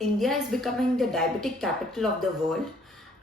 India is becoming the diabetic capital of the world,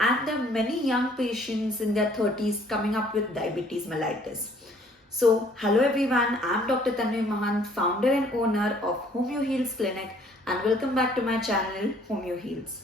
and there are many young patients in their 30s coming up with diabetes mellitus. So, hello everyone, I'm Dr. Tanvi Mahant, founder and owner of HomeoHeals Clinic, and welcome back to my channel HomeoHeals.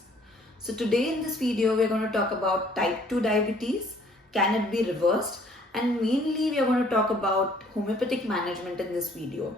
So, today in this video, we're going to talk about type 2 diabetes, can it be reversed, and mainly we are going to talk about homeopathic management in this video.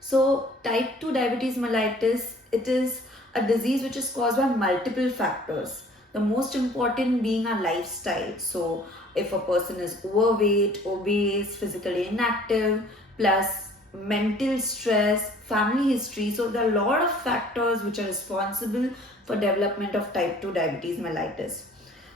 So, type 2 diabetes mellitus, it is a disease which is caused by multiple factors. The most important being our lifestyle. So, if a person is overweight, obese, physically inactive, plus mental stress, family history. So, there are a lot of factors which are responsible for development of type 2 diabetes mellitus.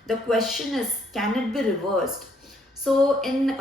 The question is, can it be reversed? So, in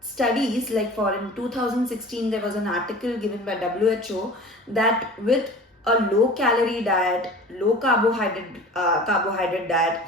studies, like in 2016 there was an article given by WHO that with a low calorie diet, low carbohydrate diet,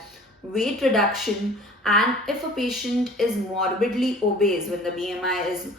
weight reduction, and if a patient is morbidly obese when the BMI is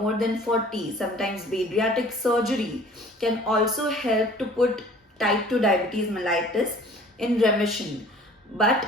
more than 40, sometimes bariatric surgery can also help to put type 2 diabetes mellitus in remission, but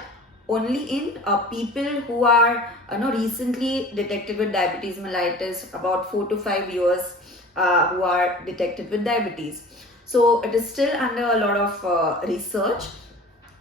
only in people who are recently detected with diabetes mellitus, about 4 to 5 years who are detected with diabetes. So it is still under a lot of research.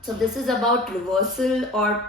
So this is about reversal or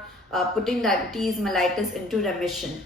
putting diabetes mellitus into remission.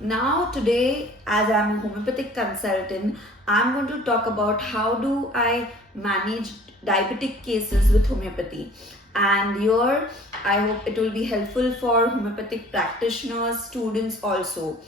Now today, as I'm a homeopathic consultant, I'm going to talk about how do I manage diabetic cases with homeopathy. And here I hope it will be helpful for homeopathic practitioners, students also.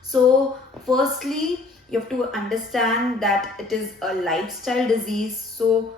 So firstly, you have to understand that it is a lifestyle disease. So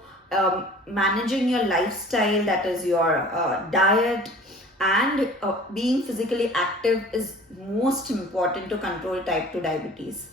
managing your lifestyle, that is your diet, and being physically active is most important to control type 2 diabetes.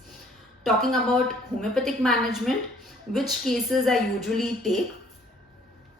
Talking about homeopathic management, which cases I usually take.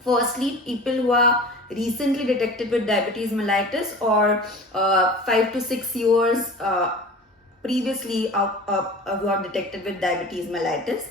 Firstly, people who are recently detected with diabetes mellitus or 5 to 6 years previously who are detected with diabetes mellitus.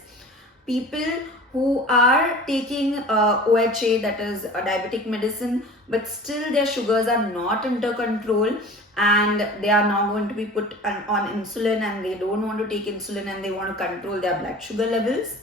People who are taking OHA, that is a diabetic medicine, but still their sugars are not under control and they are now going to be put on insulin, and they don't want to take insulin and they want to control their blood sugar levels.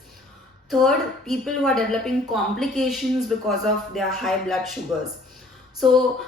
Third, people who are developing complications because of their high blood sugars. So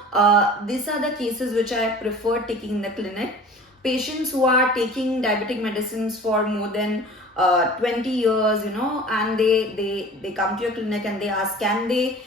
these are the cases which I prefer taking in the clinic. Patients who are taking diabetic medicines for more than 20 years, and they come to your clinic and they ask, can they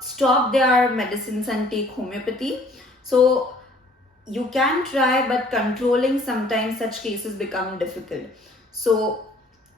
stop their medicines and take homeopathy? So you can try, but controlling sometimes such cases become difficult. So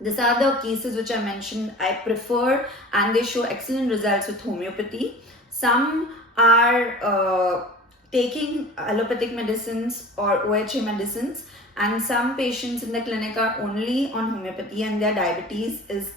these are the cases which I mentioned I prefer, and they show excellent results with homeopathy. Some are taking allopathic medicines or OHA medicines, and some patients in the clinic are only on homeopathy and their diabetes is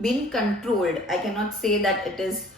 being controlled. I cannot say that it is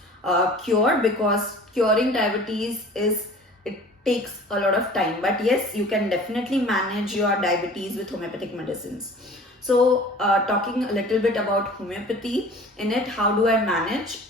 cured, because curing diabetes it takes a lot of time, but yes, you can definitely manage your diabetes with homeopathic medicines. So talking a little bit about homeopathy, in it, how do I manage?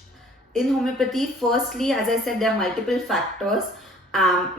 In homeopathy, firstly, as I said, there are multiple factors,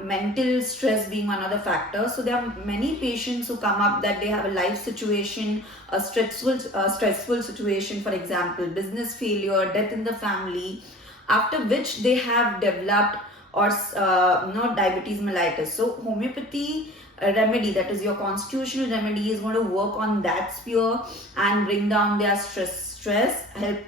mental stress being one of the factors. So there are many patients who come up that they have a life situation, a stressful situation, for example, business failure, death in the family, after which they have developed or diabetes mellitus. So homeopathy remedy, that is your constitutional remedy, is going to work on that sphere and bring down their stress, help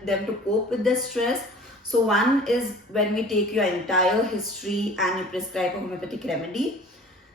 them to cope with the stress. So one is when we take your entire history and you prescribe a homeopathic remedy.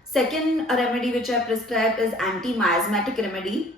Second remedy which I prescribed is anti-miasmatic remedy.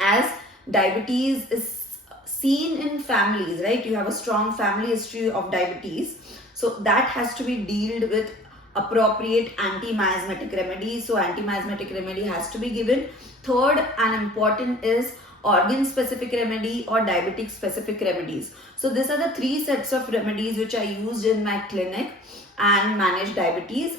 As diabetes is seen in families, right? You have a strong family history of diabetes. So that has to be dealt with appropriate anti-miasmatic remedy. So anti-miasmatic remedy has to be given. Third and important is organ specific remedy or diabetic specific remedies. So these are the three sets of remedies which I used in my clinic and manage diabetes,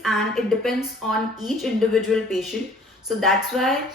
and it depends on each individual patient. So that's why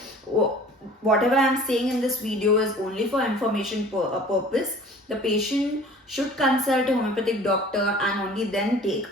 whatever I'm saying in this video is only for information purpose. The patient should consult a homeopathic doctor and only then take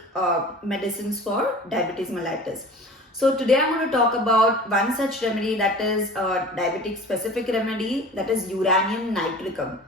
medicines for diabetes mellitus. So today I'm going to talk about one such remedy, that is a diabetic specific remedy, that is uranium nitricum.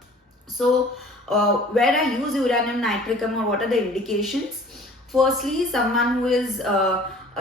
So where I use uranium nitricum, or what are the indications? Firstly, someone who is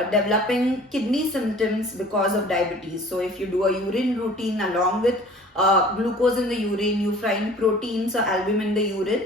developing kidney symptoms because of diabetes. So if you do a urine routine along with glucose in the urine, you find proteins or albumin in the urine,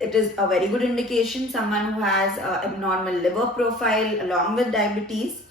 it is a very good indication. Someone who has abnormal liver profile along with diabetes.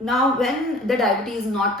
Now, when the diabetes is not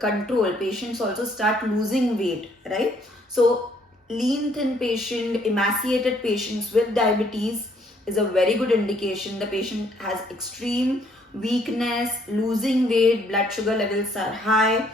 controlled, patients also start losing weight, right? So, lean thin patient, emaciated patients with diabetes is a very good indication. The patient has extreme weakness, losing weight, blood sugar levels are high.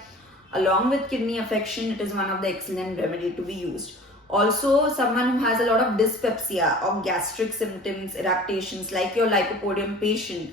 Along with kidney affection, it is one of the excellent remedy to be used. Also, someone who has a lot of dyspepsia or gastric symptoms, irritations, like your lycopodium patient,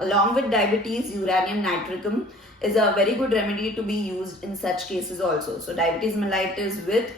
along with diabetes, uranium nitricum is a very good remedy to be used in such cases also. So diabetes mellitus with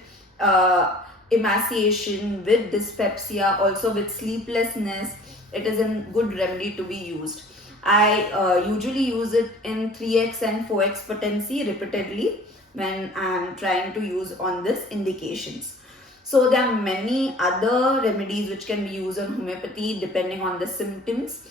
emaciation, with dyspepsia, also with sleeplessness, it is a good remedy to be used. I usually use it in 3x and 4x potency repeatedly when I am trying to use on this indications. So there are many other remedies which can be used on homeopathy depending on the symptoms.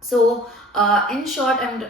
So in short, and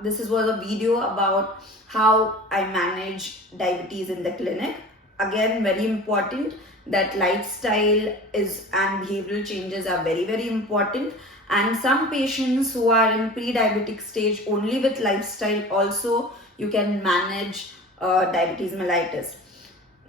this was a video about how I manage diabetes in the clinic. Again, very important that lifestyle is and behavioral changes are very, very important. And some patients who are in pre-diabetic stage, only with lifestyle also you can manage diabetes mellitus.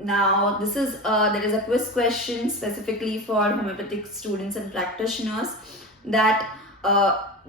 Now, this is there is a quiz question specifically for homeopathic students and practitioners, that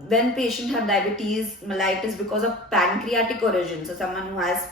when patient have diabetes mellitus because of pancreatic origin, so someone who has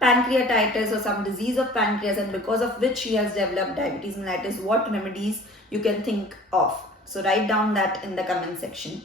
pancreatitis or some disease of pancreas and because of which he has developed diabetes mellitus, what remedies you can think of? So write down that in the comment section.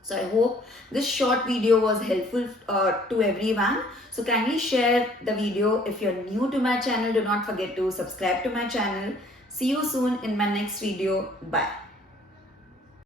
So I hope this short video was helpful to everyone. So kindly share the video. If you're new to my channel, do not forget to subscribe to my channel. See you soon in my next video. Bye.